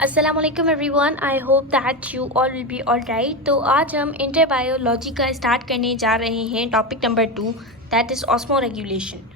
अस्सलामुअलैकुम everyone, I hope that you all will be all right. तो आज हम इंटर बायोलॉजी का स्टार्ट करने जा रहे हैं topic number 2, that is osmo regulation.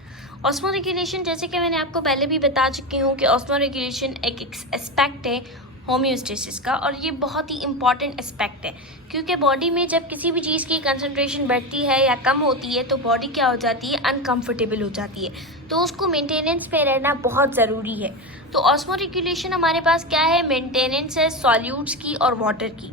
Osmo regulation, जैसे कि मैंने आपको पहले भी बता चुकी हूँ कि ऑस्मो रेगुलेशन एक एस्पेक्ट है होम्योस्टेसिस का, और ये बहुत ही इंपॉर्टेंट एस्पेक्ट है क्योंकि बॉडी में जब किसी भी चीज़ की कंसंट्रेशन बढ़ती है या कम होती है तो बॉडी क्या हो जाती है, अनकंफर्टेबल हो जाती है, तो उसको मेंटेनेंस पे रहना बहुत ज़रूरी है। तो ऑस्मो रेगुलेशन हमारे पास क्या है, मेंटेनेंस है सॉल्यूट्स की और वाटर की।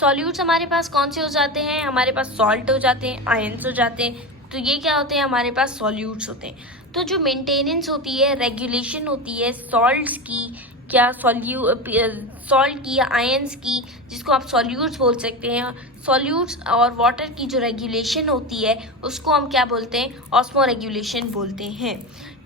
सॉल्यूट्स हमारे पास कौन से हो जाते हैं, हमारे पास सॉल्ट हो जाते हैं, आयंस हो जाते हैं, तो ये क्या होते हैं, हमारे पास सॉल्यूट्स होते हैं। तो जो मेंटेनेंस होती है, रेगुलेशन होती है सॉल्ट्स की, क्या सॉल्ट की या आयंस की, जिसको आप सॉल्यूट्स बोल सकते हैं, सॉल्यूट्स और वाटर की जो रेगुलेशन होती है उसको हम क्या बोलते हैं, ऑस्मो रेगुलेशन बोलते हैं।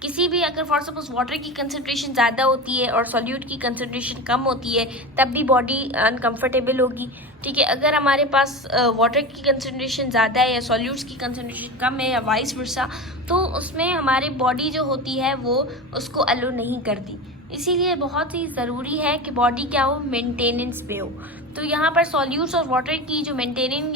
किसी भी अगर फॉर सपोज वाटर की कंसंट्रेशन ज़्यादा होती है और सॉल्यूट की कंसंट्रेशन कम होती है तब भी बॉडी अनकंफर्टेबल होगी, ठीक है। अगर हमारे पास वाटर की कंसंट्रेशन ज़्यादा है या सॉल्यूट्स की कंसंट्रेशन कम है या वाइस वर्सा, तो उसमें हमारी बॉडी जो होती है वो उसको अलो नहीं करती। इसीलिए बहुत ही ज़रूरी है कि बॉडी क्या हो, मेंटेनेंस पे हो। तो यहाँ पर सॉल्यूट्स और वाटर की जो मेंटेनिंग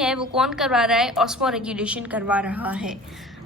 है वो कौन करवा रहा है, ऑस्मो रेगुलेशन करवा रहा है।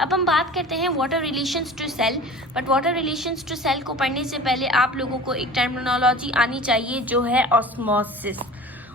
अब हम बात करते हैं water relations to cell, but water relations to cell को पढ़ने से पहले आप लोगों को एक टर्मिनोलॉजी आनी चाहिए जो है ऑस्मोसिस।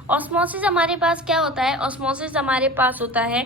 ऑस्मोसिस हमारे पास क्या होता है, ऑस्मोसिस हमारे पास होता है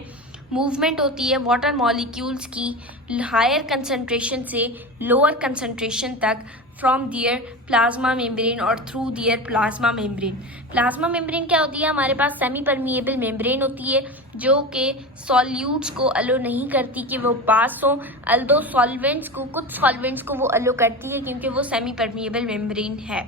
मूवमेंट होती है वाटर मॉलिक्यूल्स की हायर कंसंट्रेशन से लोअर कंसंट्रेशन तक फ्रॉम दियर प्लाज्मा मेम्ब्रेन और through their plasma membrane. Plasma membrane क्या होती है, हमारे पास सेमी परमिएबल मेम्ब्रेन होती है जो कि सॉल्यूट्स को अलो नहीं करती कि वो पास हो, अल्दो सॉल्वेंट्स को, कुछ सॉल्वेंट्स को वो अलो करती है क्योंकि वो सेमी परमिएबल मेम्ब्रेन है।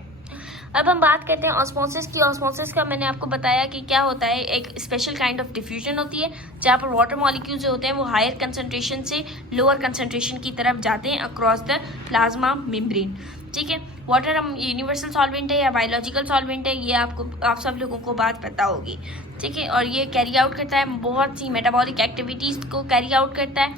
अब हम बात करते हैं ऑस्मोसिस की। ऑस्मोसिस का मैंने आपको बताया कि क्या होता है, एक स्पेशल काइंड ऑफ डिफ्यूजन होती है जहाँ पर वाटर मॉलिक्यूल्स जो होते हैं वो हायर कंसंट्रेशन से लोअर कंसंट्रेशन की तरफ जाते हैं अक्रॉस द प्लाज्मा मेम्ब्रेन, ठीक है। वाटर हम यूनिवर्सल सॉल्वेंट है या बायोलॉजिकल सॉल्वेंट है, ये आप सब लोगों को बात पता होगी, ठीक है। और ये कैरी आउट करता है बहुत सी मेटाबॉलिक एक्टिविटीज़ को कैरी आउट करता है,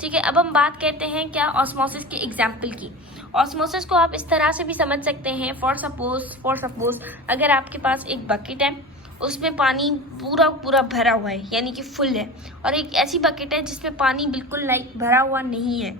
ठीक है। अब हम बात करते हैं क्या ऑस्मोसिस के एग्जाम्पल की। ऑस्मोसिस को आप इस तरह से भी समझ सकते हैं, फॉर सपोज अगर आपके पास एक बकेट है, उसमें पानी पूरा पूरा भरा हुआ है यानी कि फुल है, और एक ऐसी बकेट है जिसमें पानी बिल्कुल भरा हुआ नहीं है,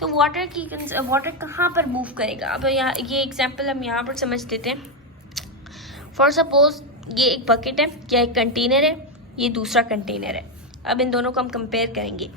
तो वाटर कहाँ पर मूव करेगा। अब यहाँ ये एग्जाम्पल हम यहाँ पर समझ लेते हैं। फॉर सपोज ये एक बकेट है या एक कंटेनर है, ये दूसरा कंटेनर है। अब इन दोनों को हम कंपेयर करेंगे।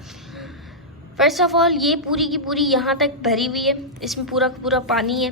फर्स्ट ऑफ ऑल ये पूरी की पूरी यहाँ तक भरी हुई है, इसमें पूरा पूरा पानी है,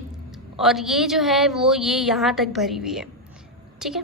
और ये जो है वो ये यहाँ तक भरी हुई है, ठीक है,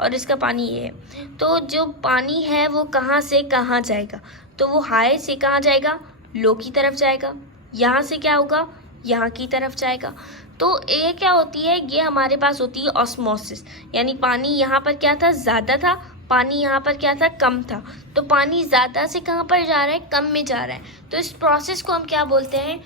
और इसका पानी ये है। तो जो पानी है वो कहाँ से कहाँ जाएगा, तो वो हाई से कहाँ जाएगा, लो की तरफ जाएगा, यहाँ से क्या होगा, यहाँ की तरफ जाएगा। तो ये क्या होती है, ये हमारे पास होती है ऑस्मोसिस, यानी पानी यहाँ पर क्या था, ज़्यादा था, पानी यहाँ पर क्या था, कम था, तो पानी ज़्यादा से कहाँ पर जा रहा है, कम में जा रहा है, तो इस प्रोसेस को हम क्या बोलते हैं,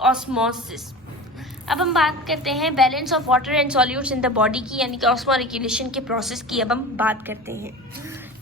ऑस्मोसिस। अब हम बात करते हैं balance of water and solutes in the body की, यानी कि ऑस्मो रेगुलेशन के प्रोसेस की अब हम बात करते हैं,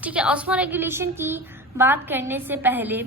ठीक है। ऑस्मो रेगुलेशन की बात करने से पहले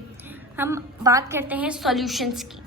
हम बात करते हैं सॉल्यूशंस की।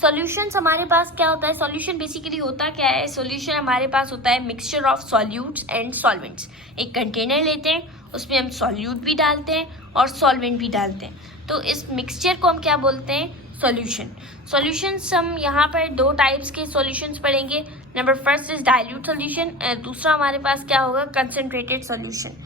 सॉल्यूशंस हमारे पास क्या होता है, सॉल्यूशन बेसिकली होता क्या है, सॉल्यूशन हमारे पास होता है mixture of solutes and solvents. एक कंटेनर लेते हैं, उसमें हम सॉल्यूट भी डालते हैं और सॉल्वेंट भी डालते हैं, तो इस मिक्सचर को हम क्या बोलते हैं, सॉल्यूशन। सॉल्यूशंस हम यहाँ पर दो टाइप्स के सॉल्यूशंस पढ़ेंगे। Number first is dilute solution, दूसरा हमारे पास क्या होगा, कंसनट्रेटेड सॉल्यूशन,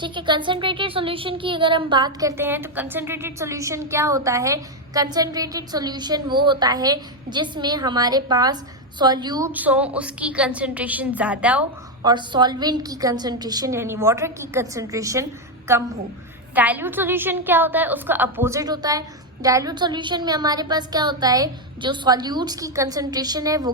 ठीक है। कंसनट्रेटेड सॉल्यूशन की अगर हम बात करते हैं तो कंसनट्रेटेड सॉल्यूशन क्या होता है, कंसनट्रेटेड सॉल्यूशन वो होता है जिसमें हमारे पास सॉल्यूट्स हो, उसकी कंसनट्रेशन ज़्यादा हो, और सॉल्वेंट की कंसनट्रेशन यानी वाटर की कंसनट्रेशन कम हो। डाइल्यूट सॉल्यूशन क्या होता है, उसका अपोजिट होता है। डाइल्यूट सॉल्यूशन में हमारे पास क्या होता है, जो सॉल्यूट्स की कंसनट्रेशन है वो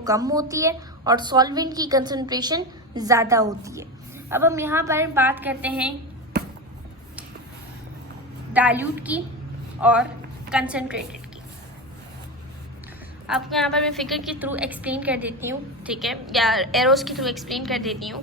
कम होती है और सॉल्वेंट की कंसनट्रेशन ज़्यादा होती है। अब हम यहाँ पर बात करते हैं डाइल्यूट की और कंसनट्रेटेड की। आपको यहाँ पर मैं फिगर के थ्रू एक्सप्लेन कर देती हूँ, ठीक है, या एरोस के थ्रू एक्सप्लेन कर देती हूँ।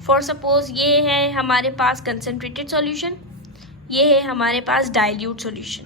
फॉर सपोज ये है हमारे पास कंसनट्रेटेड सॉल्यूशन, ये है हमारे पास डाइल्यूट सॉल्यूशन,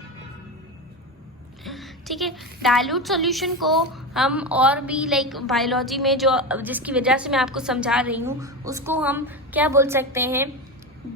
ठीक है। डाइल्यूट सॉल्यूशन को हम और भी लाइक बायोलॉजी में जो जिसकी वजह से मैं आपको समझा रही हूँ उसको हम क्या बोल सकते हैं,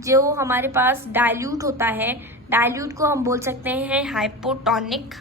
जो हमारे पास डाइल्यूट होता है, डाइल्यूट को हम बोल सकते हैं हाइपोटोनिक।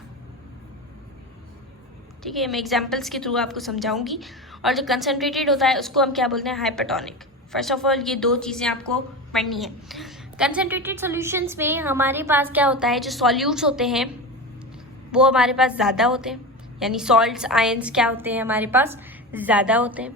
ठीक है, मैं एग्जांपल्स के थ्रू आपको समझाऊंगी। और जो कंसनट्रेटेड होता है उसको हम क्या बोलते हैं, हाइपोटोनिक। फर्स्ट ऑफ ऑल ये दो चीज़ें आपको पढ़नी है। कंसनट्रेटेड सॉल्यूशंस में हमारे पास क्या होता है, जो सॉल्यूट्स होते हैं वो हमारे पास ज़्यादा होते हैं, यानी सॉल्ट्स आयंस क्या होते हैं हमारे पास ज़्यादा होते हैं,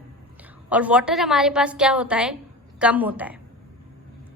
और वाटर हमारे पास क्या होता है, कम होता है।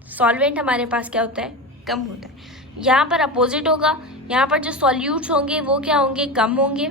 सॉल्वेंट हमारे पास क्या होता है, कम होता है। यहाँ पर अपोजिट होगा, यहाँ पर जो सॉल्यूट्स होंगे वो क्या होंगे, कम होंगे,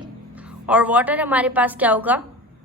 और वाटर हमारे पास क्या होगा,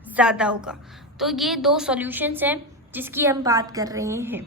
ज़्यादा होगा। तो ये दो सॉल्यूशंस हैं जिसकी हम बात कर रहे हैं।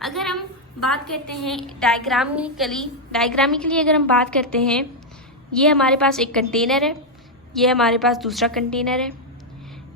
अगर हम बात करते हैं डायग्रामिकली अगर हम बात करते हैं, ये हमारे पास एक कंटेनर है, ये हमारे पास दूसरा कंटेनर है,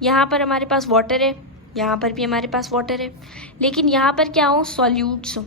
यहाँ पर हमारे पास वाटर है, यहाँ पर भी हमारे पास वाटर है, लेकिन यहाँ पर क्या हो, सॉल्यूट्स हो,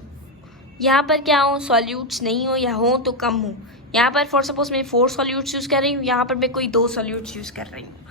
यहाँ पर क्या हो, सॉल्यूट्स नहीं हो, या हो तो कम हो। यहाँ पर फॉर सपोज मैं 4 सॉल्यूट्स यूज़ कर रही हूँ, यहाँ पर मैं कोई 2 सॉल्यूट्स यूज़ कर रही हूँ।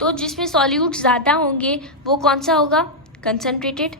तो जिसमें सॉल्यूट्स ज़्यादा होंगे वो कौन सा होगा, कंसनट्रेटेड।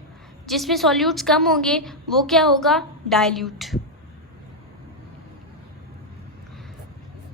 जिसमें सॉल्यूट्स कम होंगे वो क्या होगा, डाइल्यूट।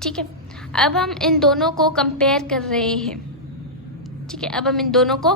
ठीक है, अब हम इन दोनों को कंपेयर कर रहे हैं। ठीक है, अब हम इन दोनों को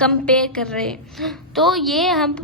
कंपेयर कर रहे हैं। तो ये हम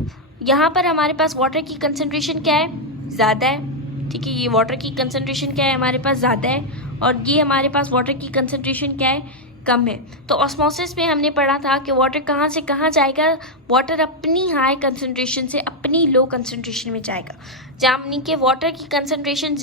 यहाँ पर हमारे पास वाटर की कंसंट्रेशन क्या है, ज़्यादा है। ठीक है, ये वाटर की कंसंट्रेशन क्या है हमारे पास, ज़्यादा है, और ये हमारे पास वाटर की कंसंट्रेशन क्या है, कम है। तो ऑस्मोसिस में हमने पढ़ा था कि वाटर कहाँ से कहाँ जाएगा, वाटर अपनी हाई कंसंट्रेशन से अपनी लो कंसंट्रेशन में जाएगा। यानी कि वाटर की कंसंट्रेशन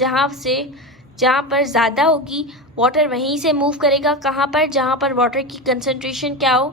जहाँ पर ज़्यादा होगी वाटर वहीं से मूव करेगा, कहाँ पर, जहाँ पर वाटर की कंसंट्रेशन क्या हो,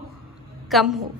कम हो।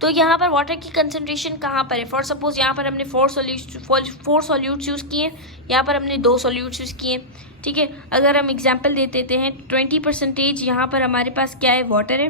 तो यहाँ पर वाटर की कंसंट्रेशन कहाँ पर है, फॉर सपोज यहाँ पर हमने 4 सॉल्यूट्स यूज़ किए, यहाँ पर हमने 2 सॉल्यूट्स यूज़ किए। ठीक है, अगर हम एग्जांपल दे देते हैं, 20% यहाँ पर हमारे पास क्या है, वाटर है,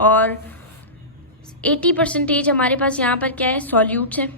और 80% हमारे पास यहाँ पर क्या है, सॉल्यूट्स है।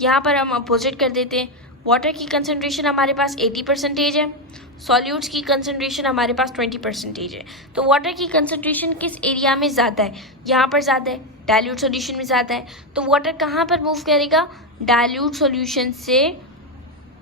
यहाँ पर हम अपोजिट कर देते हैं, वाटर की कंसंट्रेशन हमारे पास 80% है, सॉल्यूट्स की कंसंट्रेशन हमारे पास 20% है। तो वाटर की कंसंट्रेशन किस एरिया में ज़्यादा है, यहाँ पर ज़्यादा है, डाइल्यूट सॉल्यूशन में ज़्यादा है। तो वाटर कहाँ पर मूव करेगा, डाइल्यूट सॉल्यूशन से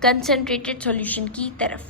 कंसंट्रेटेड सॉल्यूशन की तरफ,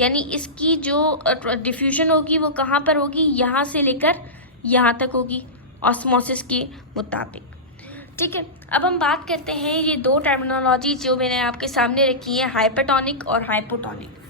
यानी इसकी जो डिफ्यूजन होगी वो कहाँ पर होगी, यहाँ से लेकर यहाँ तक होगी ऑस्मोसिस के मुताबिक। ठीक है, अब हम बात करते हैं ये दो टर्मिनोलॉजी जो मैंने आपके सामने रखी है, हाइपरटोनिक और हाइपोटोनिक।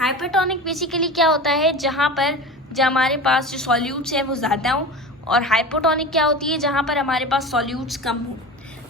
हाइपरटोनिक बेसिकली क्या होता है, जहाँ पर हमारे पास जो सॉल्यूट्स हैं वो ज़्यादा हों, और हाइपोटोनिक क्या होती है, जहाँ पर हमारे पास सॉल्यूट्स कम हों।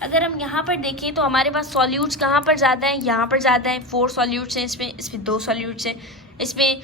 अगर हम यहाँ पर देखें तो हमारे पास सॉल्यूट्स कहाँ पर ज़्यादा हैं, यहाँ पर ज़्यादा हैं, 4 सॉल्यूट्स हैं, इसमें 2 सॉल्यूट्स हैं। इसमें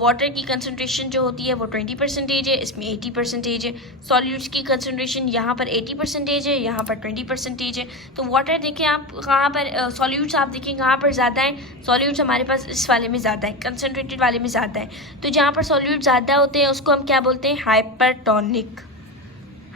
वाटर की कंसंट्रेशन जो होती है वो 20% है, इसमें 80% है। सॉल्यूट्स की कंसंट्रेशन यहाँ पर 80% है, यहाँ पर 20% है। तो वाटर देखें आप कहाँ पर, सॉल्यूट्स आप देखें कहाँ पर ज़्यादा है, सॉल्यूट्स हमारे पास इस वाले में ज़्यादा है, कंसनट्रेटेड वाले में ज़्यादा है। तो जहाँ पर सॉल्यूट ज़्यादा होते हैं उसको हम क्या बोलते हैं,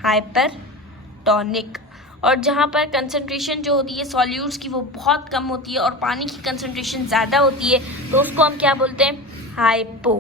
हाइपरटोनिक। और जहाँ पर कंसंट्रेशन जो होती है सॉल्यूट्स की वो बहुत कम होती है और पानी की कंसंट्रेशन ज़्यादा होती है, तो उसको हम क्या बोलते हैं, हाइपो।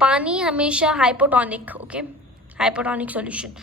पानी हमेशा हाइपोटोनिक, ओके, हाइपोटोनिक सॉल्यूशन।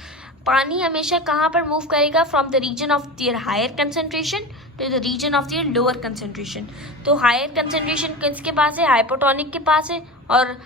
पानी हमेशा कहाँ पर मूव करेगा, from the region of their higher concentration to the region of their lower concentration. तो हायर कंसंट्रेशन किसके पास है, हाइपोटोनिक के पास है, और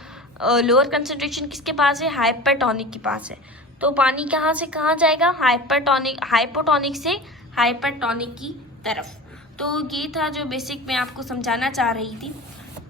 लोअर कंसंट्रेशन किसके पास है, हाइपरटोनिक के पास है। तो पानी कहाँ से कहाँ जाएगा, हाइपोटोनिक से हाइपरटोनिक की तरफ। तो ये था जो बेसिक मैं आपको समझाना चाह रही थी,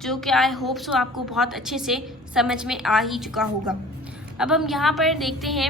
जो कि आई होप सो आपको बहुत अच्छे से समझ में आ ही चुका होगा। अब हम यहाँ पर देखते हैं,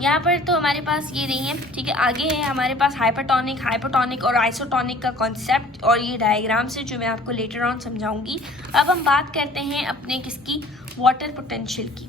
यहाँ पर तो हमारे पास ये नहीं है, ठीक है। आगे है हमारे पास हाइपरटोनिक, हाइपोटोनिक और आइसोटोनिक का कॉन्सेप्ट, और ये डायग्राम से जो मैं आपको लेटर ऑन समझाऊंगी। अब हम बात करते हैं अपने किसकी, वाटर पोटेंशियल की।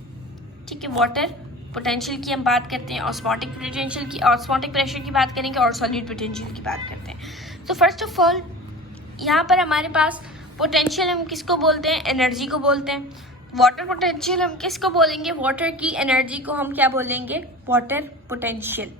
ठीक है, वाटर पोटेंशियल की हम बात करते हैं, ऑस्मोटिक पोटेंशियल की, ऑस्मोटिक प्रेशर की बात करेंगे, और सॉल्यूट पोटेंशियल की बात करते हैं। तो फर्स्ट ऑफ ऑल यहाँ पर हमारे पास पोटेंशियल हम किसको बोलते हैं, एनर्जी को बोलते हैं। वाटर पोटेंशियल हम किसको बोलेंगे, वाटर की एनर्जी को हम क्या बोलेंगे, वाटर पोटेंशियल।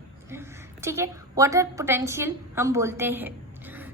ठीक है, वाटर पोटेंशियल हम बोलते हैं।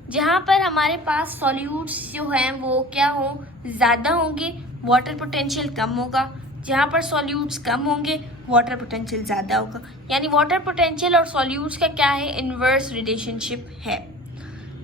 जहाँ पर हमारे पास सॉल्यूट्स जो हैं वो क्या हो, ज़्यादा होंगे, वाटर पोटेंशियल कम होगा। जहाँ पर सॉल्यूट्स कम होंगे, वाटर पोटेंशियल ज़्यादा होगा। यानी वाटर पोटेंशियल और सॉल्यूट्स का क्या है, इन्वर्स रिलेशनशिप है।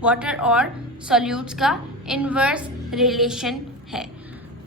वाटर और सॉल्यूट्स का इन्वर्स रिलेशन है।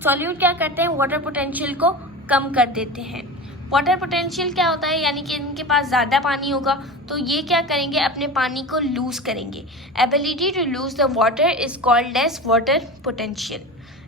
सॉल्यूट क्या करते हैं, वाटर पोटेंशियल को कम कर देते हैं। वाटर पोटेंशियल क्या होता है, यानी कि इनके पास ज़्यादा पानी होगा तो ये क्या करेंगे, अपने पानी को लूज़ करेंगे। Ability to lose the water is called as water potential.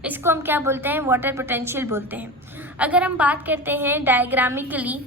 इसको हम क्या बोलते हैं, वाटर पोटेंशियल बोलते हैं। अगर हम बात करते हैं डायग्रामिकली,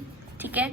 ठीक है,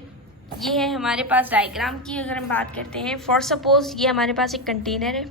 ये है हमारे पास डायग्राम की अगर हम बात करते हैं, फॉर सपोज ये हमारे पास एक कंटेनर है,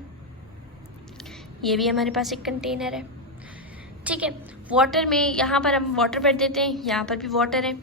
ये भी हमारे पास एक कंटेनर है, ठीक है। वाटर में यहाँ पर हम वाटर भर देते हैं, यहाँ पर भी वाटर है।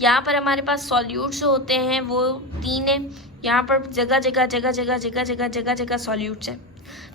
यहाँ पर हमारे पास सॉल्यूट्स जो होते हैं वो 3 है, यहाँ पर जगह सॉल्यूट्स है।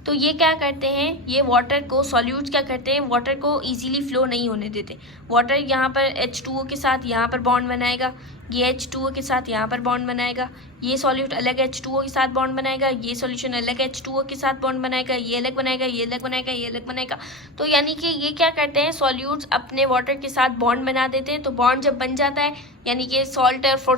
तो ये क्या करते हैं, ये वाटर को, सॉल्यूट्स क्या करते हैं, वाटर को इजीली फ्लो नहीं होने देते। वाटर यहाँ पर H2O के साथ यहाँ पर बॉन्ड बनाएगा, ये H2O के साथ यहाँ पर बॉन्ड बनाएगा, ये सॉल्यूट अलग H2O के साथ बॉन्ड बनाएगा, ये सॉल्यूशन अलग H2O के साथ बॉन्ड बनाएगा, ये अलग बनाएगा, ये अलग बनाएगा, ये अलग बनाएगा। तो यानी कि ये क्या करते हैं, सॉल्यूट्स अपने वाटर के साथ बॉन्ड बना देते हैं। तो बॉन्ड जब बन जाता है, यानी कि सॉल्ट है, for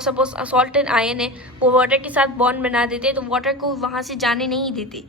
suppose salt and ion है, वो वाटर के साथ बॉन्ड बना देते हैं, तो वाटर को वहाँ से जाने नहीं देते।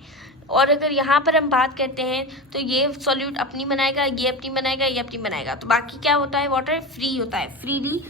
और अगर यहाँ पर हम बात करते हैं तो ये सॉल्यूट अपनी बनाएगा, ये अपनी बनाएगा, ये अपनी बनाएगा, तो बाकी क्या होता है, वाटर फ्री होता है, फ्री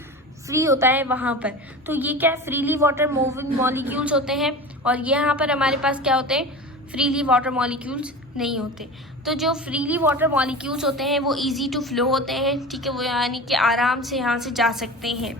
होता है वहाँ पर। तो ये क्या, फ्रीली वाटर मूविंग मॉलिक्यूल्स होते हैं। और ये यहाँ पर हमारे पास क्या होते हैं, फ्रीली वाटर मॉलिक्यूल्स नहीं होते। तो जो फ्रीली वाटर मॉलिक्यूल्स होते हैं वो इजी टू फ्लो होते हैं, ठीक है, वो यानी कि आराम से यहाँ से जा सकते हैं,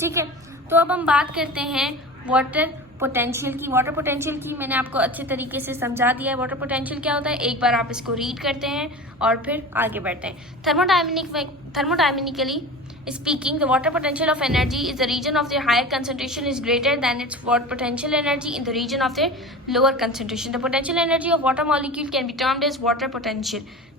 ठीक है। तो अब हम बात करते हैं वाटर पोटेंशियल की। वाटर पोटेंशियल की मैंने आपको अच्छे तरीके से समझा दिया है। वाटर पोटेंशियल क्या होता है, एक बार आप इसको रीड करते हैं और फिर आगे बढ़ते हैं। Thermodynamically speaking, the water potential of energy is the region of their higher concentration is greater than its potential energy in the region of their lower concentration. The potential energy of water molecule can be termed as water potential.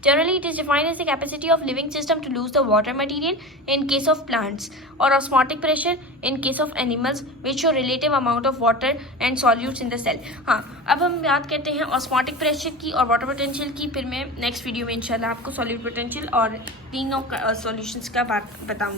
Generally, it is defined as the capacity of living system to lose the water material in case of plants, or osmotic pressure in case of animals, which show relative amount of water and solutes in the cell. हाँ, अब हम बात करते हैं osmotic pressure की और water potential की। फिर मैं नेक्स्ट वीडियो में इंशाल्लाह आपको सॉल्यूट पोटेंशियल और तीनों सॉल्यूशंस का बात बताऊंगी।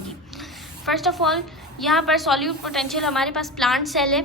फर्स्ट ऑफ ऑल, यहाँ पर सॉल्यूट पोटेंशियल हमारे पास प्लांट सेल है,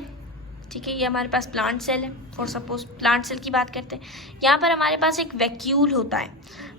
ठीक है, ये हमारे पास प्लांट सेल है। फॉर सपोज प्लांट सेल की बात करते हैं, यहाँ पर हमारे पास एक वैक्यूल होता है,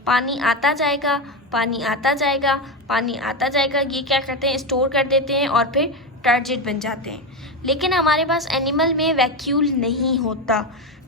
पानी आता जाएगा, पानी आता जाएगा, पानी आता जाएगा, ये क्या करते हैं, स्टोर कर देते हैं और फिर टर्जिट बन जाते हैं। लेकिन हमारे पास एनिमल में वैक्यूल नहीं होता।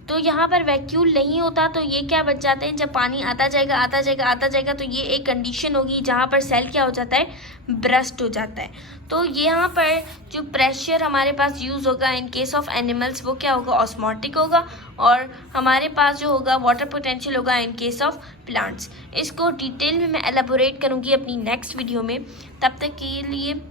तो यहाँ पर वैक्यूल नहीं होता तो ये क्या बच जाते हैं, जब पानी आता जाएगा आता जाएगा आता जाएगा तो ये एक कंडीशन होगी जहाँ पर सेल क्या हो जाता है, ब्रस्ट हो जाता है। तो यहाँ पर जो प्रेशर हमारे पास यूज़ होगा इन केस ऑफ एनिमल्स वो क्या होगा, ऑस्मोटिक होगा, और हमारे पास जो होगा वाटर पोटेंशियल होगा इन केस ऑफ प्लांट्स। इसको डिटेल में मैं एलेबोरेट करूँगी अपनी नेक्स्ट वीडियो में। तब तक के लिए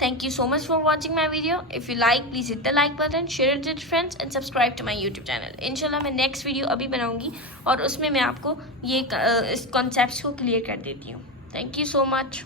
thank you so much for watching my video. If you like, please hit the like button, share it with friends and subscribe to my YouTube channel. इंशाल्लाह मैं नेक्स्ट वीडियो अभी बनाऊंगी और उसमें मैं आपको ये इस कॉन्सेप्ट्स को क्लियर कर देती हूँ। Thank you so much.